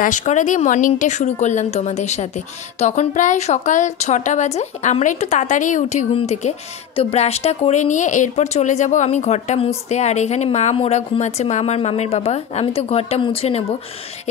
Brush করা দিয়ে মর্নিংটা শুরু করলাম তোমাদের সাথে। তখন প্রায় সকাল 6টা বাজে, আমরা একটু তাড়াতাড়ি উঠি ঘুম থেকে। তো ব্রাশটা করে নিয়ে এরপর চলে যাব আমি ঘরটা মুছতে। আর এখানে ওরা ঘুমাচ্ছে, আর মামের বাবা। আমি তো ঘরটা মুছে নেব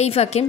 এই ফাঁকে,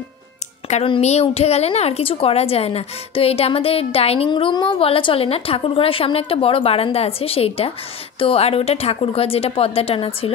কারণ মেয়ে উঠে গেলে না আর কিছু করা যায় না। তো এটা আমাদের ডাইনিং রুমও বলা চলে না, ঠাকুর ঘরের সামনে একটা বড় বারান্দা আছে সেইটা। তো আর ওটা ঠাকুর ঘর, যেটা পর্দা টানা ছিল।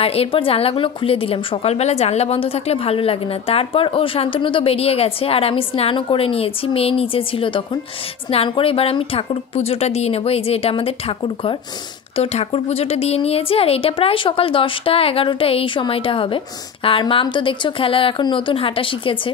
আর এরপর জানলাগুলো খুলে দিলাম, সকালবেলা জানলা বন্ধ থাকলে ভালো লাগে না। তারপর শান্তনু তো বেরিয়ে গেছে, আর আমি স্নানও করে নিয়েছি, মেয়ে নিচে ছিল তখন। স্নান করে এবার আমি ঠাকুর পুজোটা দিয়ে নেব। এই যে এটা আমাদের ঠাকুর ঘর, তো ঠাকুর পুজোটা দিয়ে নিয়েছি। আর এইটা প্রায় সকাল 10টা 11টা এই সময়টা হবে। আর মাম তো দেখছো খেলার এখন নতুন হাঁটা শিখেছে,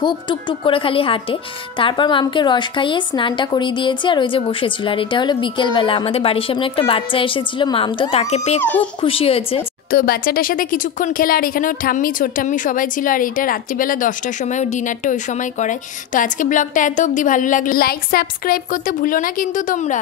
খুব টুকটুক করে খালি হাঁটে। তারপর মামকে রস খাইয়ে স্নানটা করিয়ে দিয়েছি, আর ওই যে বসেছিল। আর এটা হলো বিকেলবেলা, আমাদের বাড়ির সামনে একটা বাচ্চা এসেছিল, মাম তো তাকে পেয়ে খুব খুশি হয়েছে। তো বাচ্চাটার সাথে কিছুক্ষণ খেলা। আর এখানেও ঠাম্মি ছোট ঠাম্মি সবাই ছিল। আর এটা রাত্রিবেলা 10টার সময়, ডিনারটা ওই সময় করায়। তো আজকে ব্লগটা এত অবধি, ভালো লাগলো লাইক সাবস্ক্রাইব করতে ভুলো না কিন্তু তোমরা।